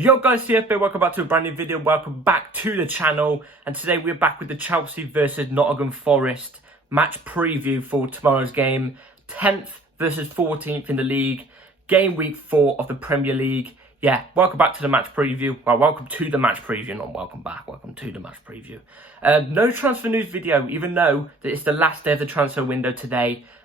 Yo guys, CFB, welcome back to a brand new video, welcome back to the channel, and today we're back with the Chelsea versus Nottingham Forest match preview for tomorrow's game, 10th versus 14th in the league, game week 4 of the Premier League. Yeah, welcome back to the match preview. Well, welcome to the match preview, not welcome back, welcome to the match preview. No transfer news video, even though that it's the last day of the transfer window today.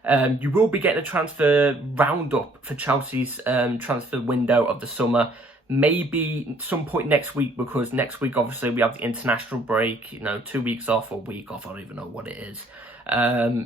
You will be getting a transfer roundup for Chelsea's transfer window of the summer. Maybe some point next week, because next week obviously we have the international break, 2 weeks off or a week off, I don't even know what it is,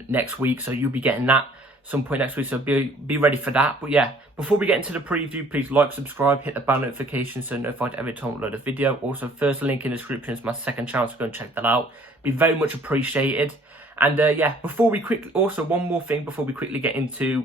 next week, so you'll be getting that some point next week, so be ready for that. But yeah, before we get into the preview, please like, subscribe, hit the bell notification so notified every time I upload a video. Also, first link in the description is my second channel, so go and check that out, be very much appreciated. And yeah, before we quickly, also one more thing before we quickly get into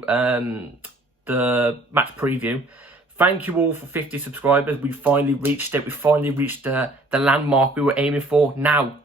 the match preview. Thank you all for 50 subscribers. We finally reached it. We finally reached the landmark we were aiming for. Now,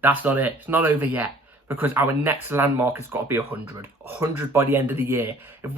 that's not it. It's not over yet, because our next landmark has got to be 100. 100 by the end of the year. If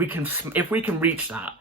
we can reach that,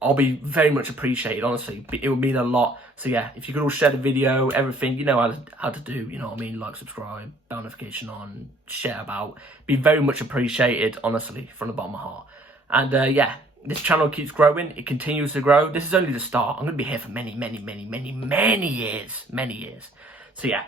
I'll be very much appreciated, honestly. It would mean a lot. So yeah, if you could all share the video, everything, you know how to do, you know what I mean? Like, subscribe, bell notification on, share about. Be very much appreciated, honestly, from the bottom of my heart. And yeah, this channel keeps growing. It continues to grow. This is only the start. I'm going to be here for many years. Many years. So yeah,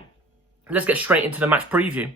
let's get straight into the match preview.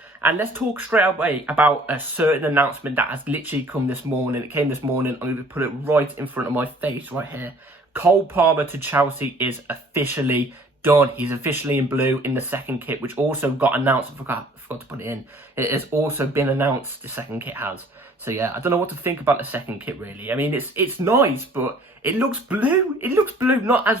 And let's talk straight away about a certain announcement that has literally come this morning. It came this morning. I'm going to put it right in front of my face right here. Cole Palmer to Chelsea is officially done. He's officially in blue in the second kit, which also got announced. I forgot to put it in. It has also been announced, the second kit has. So yeah, I don't know what to think about the second kit really. I mean, it's nice, but it looks blue. It looks blue, not as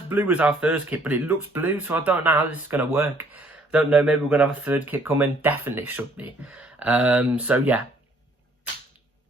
blue as our first kit, but it looks blue. So I don't know how this is going to work. I don't know, maybe we're going to have a third kit coming. Definitely should be. So yeah,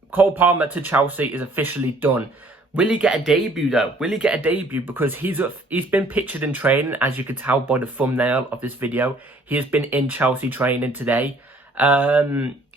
Cole Palmer to Chelsea is officially done. Will he get a debut though? Will he get a debut? Because he's been pictured in training, as you can tell by the thumbnail of this video. He has been in Chelsea training today.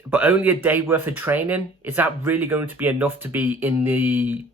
But only a day worth of training. Is that really going to be enough to be in the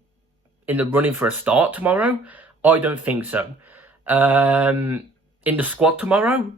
running for a start tomorrow? I don't think so. In the squad tomorrow?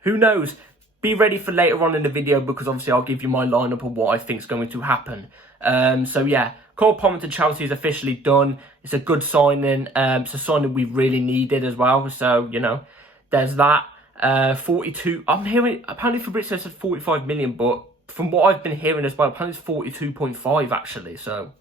Who knows? Be ready for later on in the video, because obviously I'll give you my lineup of what I think is going to happen. So yeah, Cole Palmer to Chelsea is officially done. It's a good signing. It's a signing we really needed as well. So, there's that. 42. I'm hearing, apparently Fabrizio said 45 million, but from what I've been hearing as well, apparently it's 42.5 actually. So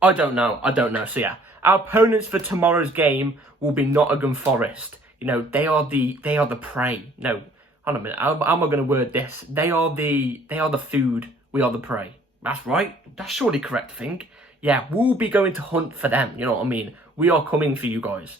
I don't know. So yeah, our opponents for tomorrow's game will be Nottingham Forest. They are the prey. No, hold on a minute. How am I going to word this? They are the food. We are the prey. That's right. That's surely correct, I think. Yeah, we'll be going to hunt for them. You know what I mean? We are coming for you guys.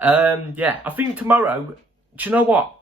Yeah, I think tomorrow, do you know what?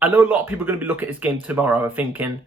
I know a lot of people are going to be looking at this game tomorrow and thinking,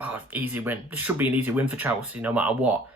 oh, easy win. This should be an easy win for Chelsea, no matter what.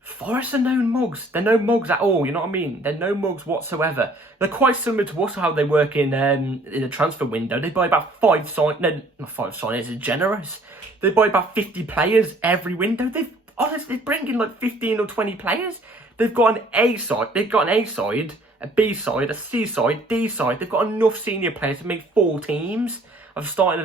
Forest are no mugs. They're no mugs at all, you know what I mean? They're no mugs whatsoever. They're quite similar to us, how they work in the transfer window. They buy about 5 signings. No, not 5 signings, it's generous. They buy about 50 players every window. They've honestly bring in like 15 or 20 players. They've got an A side. They've got an A side, a B side, a C side, D side. They've got enough senior players to make 4 teams of starting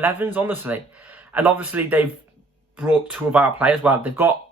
11s, honestly. And obviously they've brought 2 of our players. Well, they've got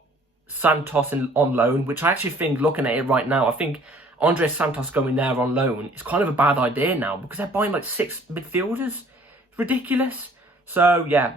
Santos on loan, which I actually think, looking at it right now, I think Andres Santos going there on loan is kind of a bad idea now, because they're buying like 6 midfielders. It's ridiculous. So yeah,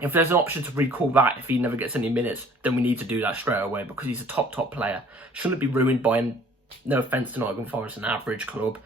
if there's an option to recall that if he never gets any minutes, then we need to do that straight away, because he's a top player. Shouldn't be ruined by him. No offence to Nottingham Forest, an average club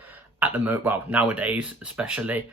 at the moment, well, nowadays especially.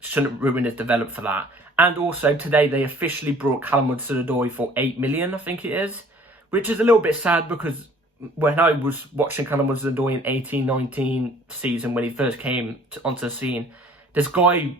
Shouldn't ruin his development for that. And also today they officially brought Callum Hudson-Odoi for 8 million, I think it is, which is a little bit sad, because when I was watching Callum Hudson-Odoi in 18-19 season, when he first came onto the scene, this guy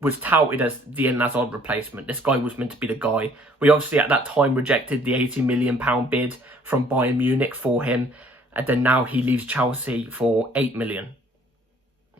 was touted as the Eden Hazard replacement. This guy was meant to be the guy. We obviously at that time rejected the £80 million bid from Bayern Munich for him, and then now he leaves Chelsea for 8 million.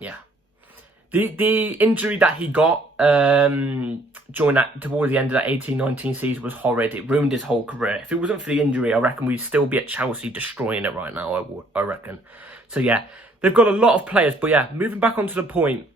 Yeah. The injury that he got towards the end of that 18-19 season was horrid. It ruined his whole career. If it wasn't for the injury, I reckon we'd still be at Chelsea destroying it right now, I reckon. So yeah, they've got a lot of players. But yeah, moving back onto the point,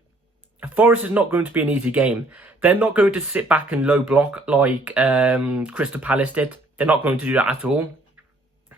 Forest is not going to be an easy game. They're not going to sit back and low block like Crystal Palace did. They're not going to do that at all.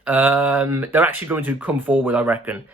They're actually going to come forward, I reckon.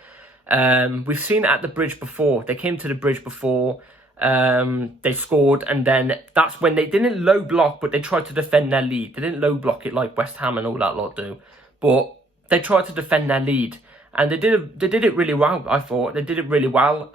We've seen it at the Bridge before. They came to the Bridge before. They scored, and then that's when they didn't low block, but they tried to defend their lead. They didn't low block it like West Ham and all that lot do, but they tried to defend their lead, and they did it really well. I thought they did it really well.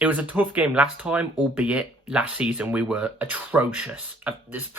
It was a tough game last time, albeit last season we were atrocious. There's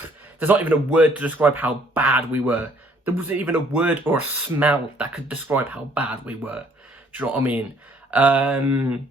not even a word to describe how bad we were. There wasn't even a word or a smell that could describe how bad we were. Do you know what I mean?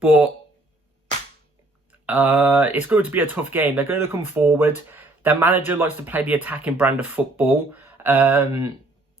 But it's going to be a tough game. They're going to come forward. Their manager likes to play the attacking brand of football. You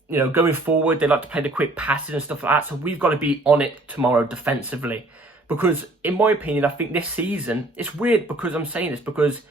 know, going forward, they like to play the quick passes and stuff like that. So we've got to be on it tomorrow defensively. Because, in my opinion, I think this season, it's weird because I'm saying this, because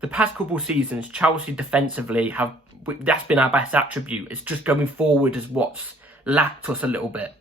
the past couple of seasons, Chelsea defensively that's been our best attribute. It's just going forward is what's lacked us a little bit.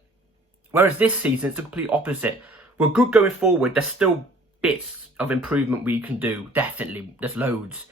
Whereas this season, it's the complete opposite. We're good going forward. There's still bits of improvement we can do. Definitely. There's loads.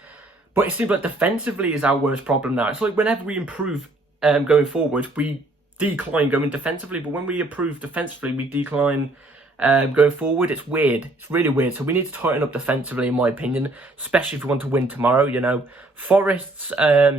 But it seems like defensively is our worst problem now. It's like whenever we improve going forward, we decline going defensively. But when we improve defensively, we decline going forward. It's weird. It's really weird. So we need to tighten up defensively, in my opinion, especially if we want to win tomorrow. You know, Forest's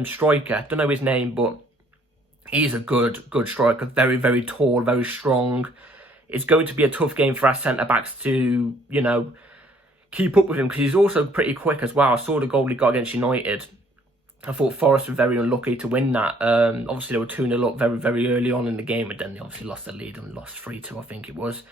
striker, don't know his name, but he's a good striker. Very, very tall, very strong. It's going to be a tough game for our centre-backs to, you know, keep up with him, because he's also pretty quick as well. I saw the goal he got against United. I thought Forest were very unlucky to win that. Obviously, they were 2-0 up very, very early on in the game, and then they obviously lost the lead and lost 3-2, I think it was.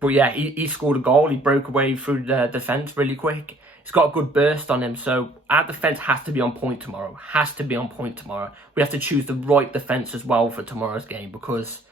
But yeah, he scored a goal. He broke away through the defence really quick. He's got a good burst on him. So our defence has to be on point tomorrow. Has to be on point tomorrow. We have to choose the right defence as well for tomorrow's game, because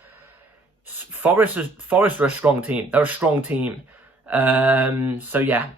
Forest are a strong team. They're a strong team. So yeah,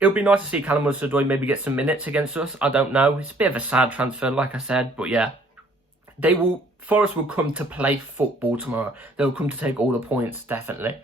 it'll be nice to see Callum Hudson-Odoi maybe get some minutes against us. I don't know. It's a bit of a sad transfer, like I said. But yeah, Forest will come to play football tomorrow. They'll come to take all the points, definitely.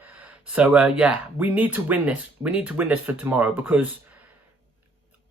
So yeah, we need to win this. We need to win this for tomorrow, because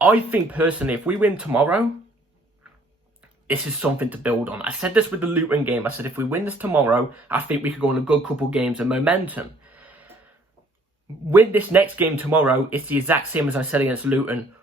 I think personally, if we win tomorrow, this is something to build on. I said this with the Luton game. I said if we win this tomorrow, I think we could go on a good couple games of momentum. Win this next game tomorrow, it's the exact same as I said against Luton.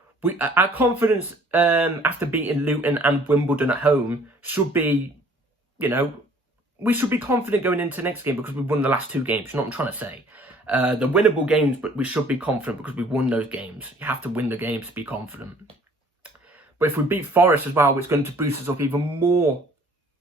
Our confidence after beating Luton and Wimbledon at home should be, you know, we should be confident going into the next game because we've won the last two games. You know what I'm trying to say? The winnable games, but we should be confident because we've won those games. You have to win the games to be confident. But if we beat Forest as well, it's going to boost us up even more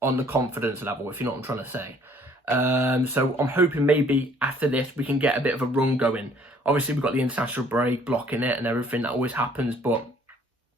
on the confidence level, if you know what I'm trying to say. So I'm hoping maybe after this we can get a bit of a run going. Obviously we've got the international break blocking it and everything, that always happens. But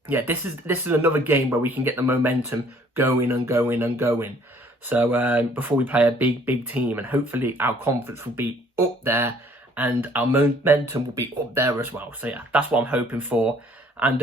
yeah, this is another game where we can get the momentum going and going and going. So before we play a big team, and hopefully our confidence will be up there and our momentum will be up there as well. So yeah, that's what I'm hoping for. And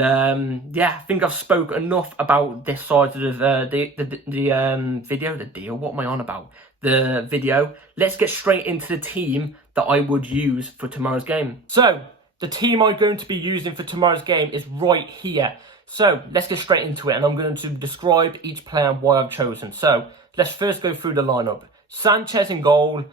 yeah, I think I've spoke enough about this side of the video, the deal. What am I on about? The video. Let's get straight into the team that I would use for tomorrow's game. So the team I'm going to be using for tomorrow's game is right here. So let's get straight into it, and I'm going to describe each player and why I've chosen. So let's first go through the lineup. Sanchez in goal,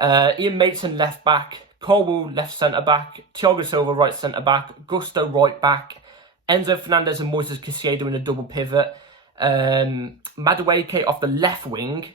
Ian Mason left back, Colwell left centre back, Thiago Silva right centre back, Gusto right back, Enzo Fernandez and Moises Caicedo in a double pivot, Madueke off the left wing,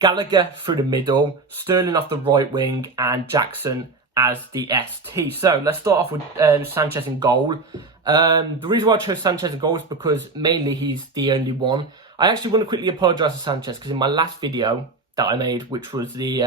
Gallagher through the middle, Sterling off the right wing, and Jackson as the ST. So let's start off with Sanchez in goal. The reason why I chose Sanchez in goal is because mainly he's the only one. I actually want to quickly apologise to Sanchez because in my last video that I made, which was the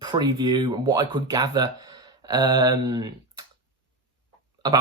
preview and what I could gather about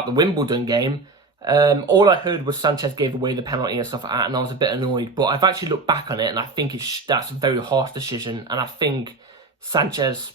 the Wimbledon game, all I heard was Sanchez gave away the penalty and stuff like that, and I was a bit annoyed. But I've actually looked back on it, and I think that's a very harsh decision. And I think Sanchez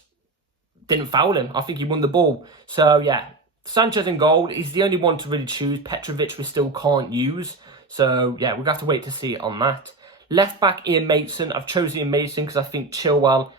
didn't foul him. I think he won the ball. So, yeah, Sanchez in goal. He's the only one to really choose. Petrovic we still can't use. So, yeah, we're going to have to wait to see it on that. Left back, Ian Mason. I've chosen Ian Mason because I think Chilwell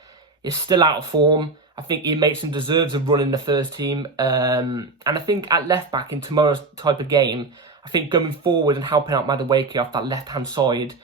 is still out of form. I think Ian Mason deserves a run in the first team. And I think at left back in tomorrow's type of game, I think going forward and helping out Madueke off that left-hand side,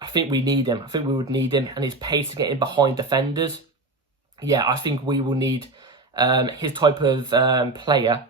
I think we need him. I think we would need him. And his pace to get in behind defenders. Yeah, I think we will need his type of player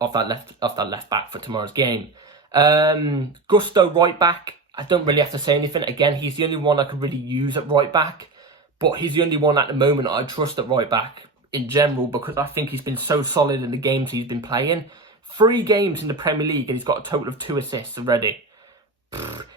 off that left back for tomorrow's game. Gusto right back. I don't really have to say anything. Again, he's the only one I could really use at right back. But he's the only one at the moment I trust at right back in general because I think he's been so solid in the games he's been playing. 3 games in the Premier League and he's got a total of 2 assists already.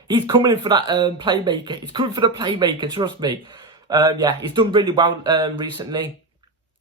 He's coming in for that playmaker. He's coming for the playmaker, trust me. Yeah, he's done really well recently.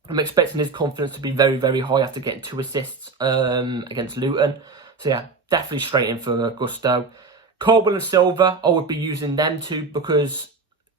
I'm expecting his confidence to be very, very high after getting 2 assists against Luton. So yeah, definitely straight in for Gusto. Caldwell and Silva, I would be using them too because,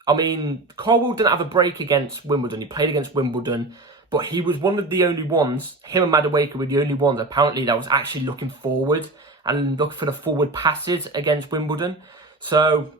I mean, Caldwell didn't have a break against Wimbledon. He played against Wimbledon, but he was one of the only ones, him and Madueke were the only ones apparently that was actually looking forward and looking for the forward passes against Wimbledon. So,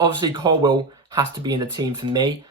obviously Caldwell has to be in the team for me.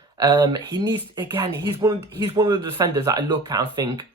He needs, again, he's one of the defenders that I look at and think,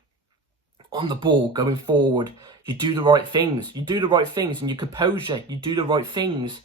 on the ball, going forward, you do the right things. You do the right things in your composure. You do the right things.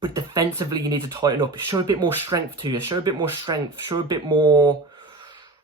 But defensively, you need to tighten up. Show a bit more strength to you. Show a bit more strength. Show a bit more,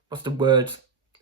what's the word?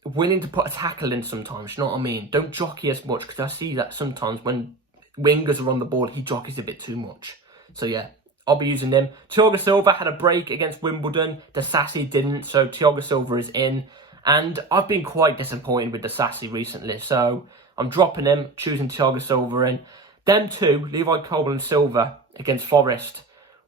Willing to put a tackle in sometimes, you know what I mean? Don't jockey as much, because I see that sometimes when wingers are on the ball, he jockeys a bit too much. So yeah, I'll be using them. Thiago Silva had a break against Wimbledon. The Sassy didn't, so Thiago Silva is in. And I've been quite disappointed with the Sassy recently, so I'm dropping him, choosing Thiago Silva in. Them two, Levi Caldwell and Silva, against Forest,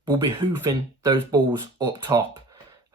will be hoofing those balls up top.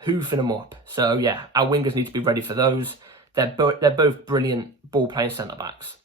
Hoofing them up. So yeah, our wingers need to be ready for those. They're both brilliant ball-playing centre-backs.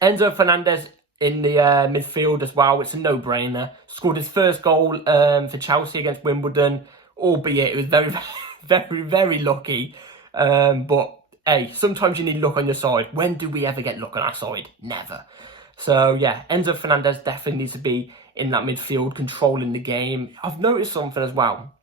Enzo Fernandez in the midfield as well. It's a no-brainer. Scored his first goal for Chelsea against Wimbledon, albeit it was very, very, very lucky. But hey, sometimes you need luck on your side. When do we ever get luck on our side? Never. So yeah, Enzo Fernandez definitely needs to be in that midfield, controlling the game. I've noticed something as well.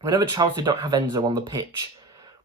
Whenever Chelsea don't have Enzo on the pitch,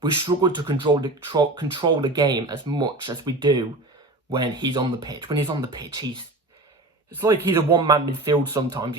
we struggle to control the game as much as we do when he's on the pitch. When he's on the pitch, it's like he's a one-man midfield sometimes.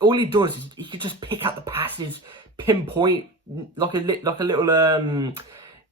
All he does is he can just pick out the passes, pinpoint like a little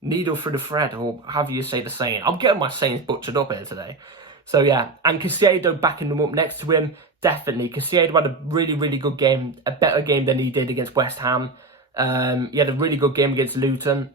needle through the thread, or however you say the saying. I'm getting my sayings butchered up here today. So yeah, and Caicedo backing them up next to him, definitely. Caicedo had a really, really good game, a better game than he did against West Ham. He had a really good game against Luton.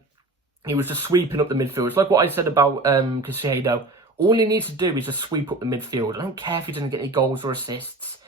He was just sweeping up the midfield. It's like what I said about Caicedo. All he needs to do is just sweep up the midfield. I don't care if he doesn't get any goals or assists.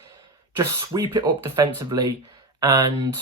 Just sweep it up defensively and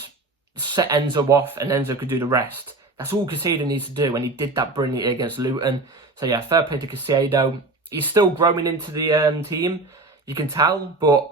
set Enzo off, and Enzo could do the rest. That's all Caicedo needs to do, and he did that brilliantly against Luton. So yeah, fair play to Caicedo. He's still growing into the team, you can tell, but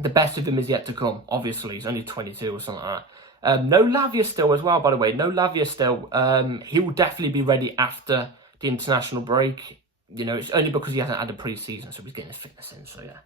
the best of him is yet to come, obviously. He's only 22 or something like that. No Lavia still as well, by the way. No Lavia still. He will definitely be ready after the international break. You know, it's only because he hasn't had a pre-season, so he's getting his fitness in. So yeah,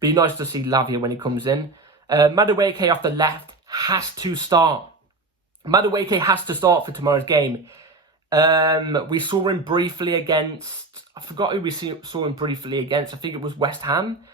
be nice to see Lavia when he comes in. Madueke off the left has to start. Madueke has to start for tomorrow's game. We saw him briefly against, I forgot who we saw him briefly against. I think it was West Ham.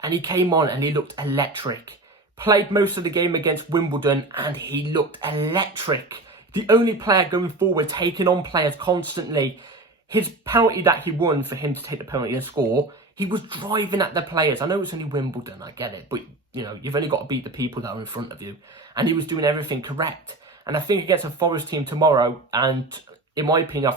And he came on and he looked electric. Played most of the game against Wimbledon and he looked electric. The only player going forward, taking on players constantly. His penalty that he won for him to take the penalty and score, he was driving at the players. I know it's only Wimbledon, I get it. But, you know, you've only got to beat the people that are in front of you. And he was doing everything correct. And I think against a Forest team tomorrow, and in my opinion, I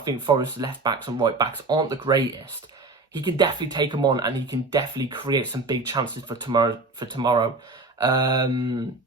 think Forest's left backs and right backs aren't the greatest. He can definitely take them on, and he can definitely create some big chances for tomorrow, and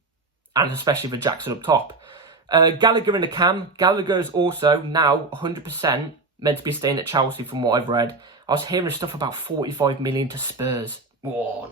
especially for Jackson up top. Gallagher in the cam. Gallagher is also now 100% meant to be staying at Chelsea, from what I've read. I was hearing stuff about 45 million to Spurs. Oh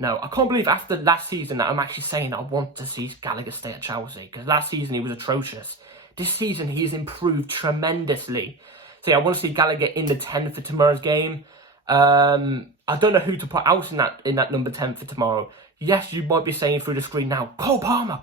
no, I can't believe after last season that I'm actually saying I want to see Gallagher stay at Chelsea, because last season he was atrocious. this season he's improved tremendously. So yeah, I want to see Gallagher in the 10 for tomorrow's game. I don't know who to put out in that number 10 for tomorrow. Yes, you might be saying through the screen now, Cole Palmer.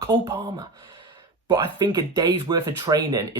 But I think a day's worth of training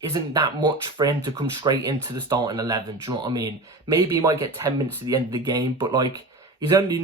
isn't that much for him to come straight into the starting 11. Do you know what I mean? Maybe he might get 10 minutes at the end of the game, but like he's only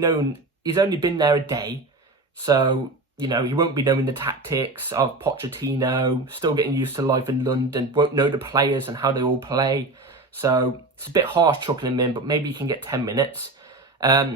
been there a day, so you know he won't be knowing the tactics of Pochettino. Still getting used to life in London. Won't know the players and how they all play. So it's a bit harsh chucking him in, but maybe he can get 10 minutes.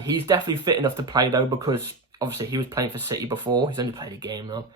He's definitely fit enough to play though, because obviously he was playing for City before. He's only played a game though.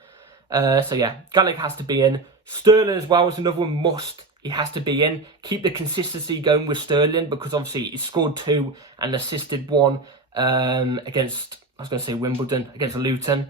So yeah, Gallagher has to be in. Sterling as well is another one must. He has to be in. Keep the consistency going with Sterling, because obviously he scored 2 and assisted 1 against, I was going to say Wimbledon, against Luton.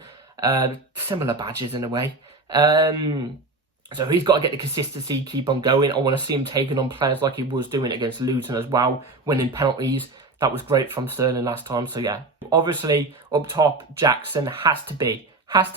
Similar badges in a way. So he's got to get the consistency, keep on going. I want to see him taking on players like he was doing against Luton as well, winning penalties. That was great from Sterling last time. So yeah, obviously up top, Jackson has to be. I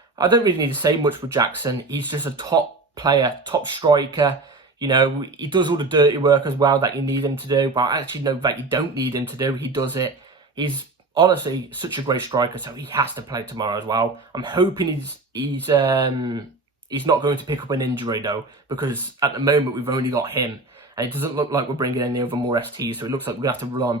don't really need to say much with Jackson. He's just a top player, top striker. You know, he does all the dirty work as well that you need him to do. But I actually know that you don't need him to do. He does it. He's honestly such a great striker, so he has to play tomorrow as well. I'm hoping he's not going to pick up an injury though, because at the moment we've only got him, and it doesn't look like we're bringing any other more STs. So it looks like we're gonna have to rely on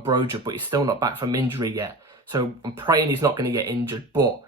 Broja, but he's still not back from injury yet. So I'm praying he's not going to get injured. But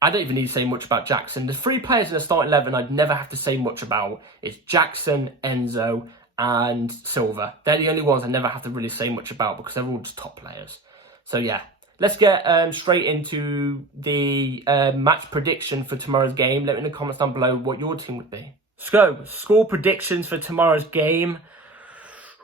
I don't even need to say much about Jackson. There's 3 players in the starting 11 I'd never have to say much about. It's Jackson, Enzo, and Silva. They're the only ones I never have to really say much about, because they're all just top players. So yeah, let's get straight into the match prediction for tomorrow's game. Let me know in the comments down below what your team would be. So, score predictions for tomorrow's game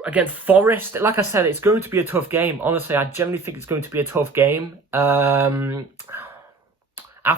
against Forest. Like I said, it's going to be a tough game. Honestly, I generally think it's going to be a tough game. I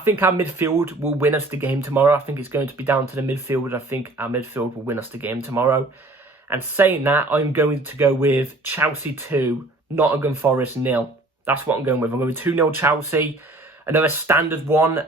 think our midfield will win us the game tomorrow. I think it's going to be down to the midfield. I think our midfield will win us the game tomorrow. And saying that, I'm going to go with Chelsea 2, Nottingham Forest 0. That's what I'm going with. I'm going with 2-0 Chelsea. Another standard one.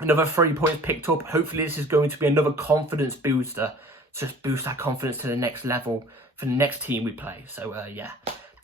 Another 3 points picked up. Hopefully this is going to be another confidence booster. Just boost our confidence to the next level for the next team we play. So, yeah.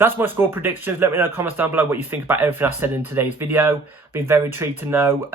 That's my score predictions. Let me know in the comments down below what you think about everything I said in today's video. I'd be very intrigued to know.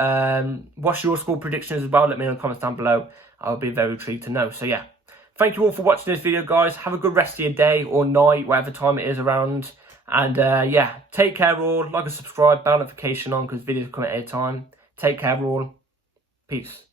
What's your score predictions as well? Let me know in the comments down below. I'll be very intrigued to know. So, yeah. Thank you all for watching this video, guys. Have a good rest of your day or night, whatever time it is around. And, yeah, take care all. Like and subscribe, bell notification on, because videos come at any time. Take care all. Peace.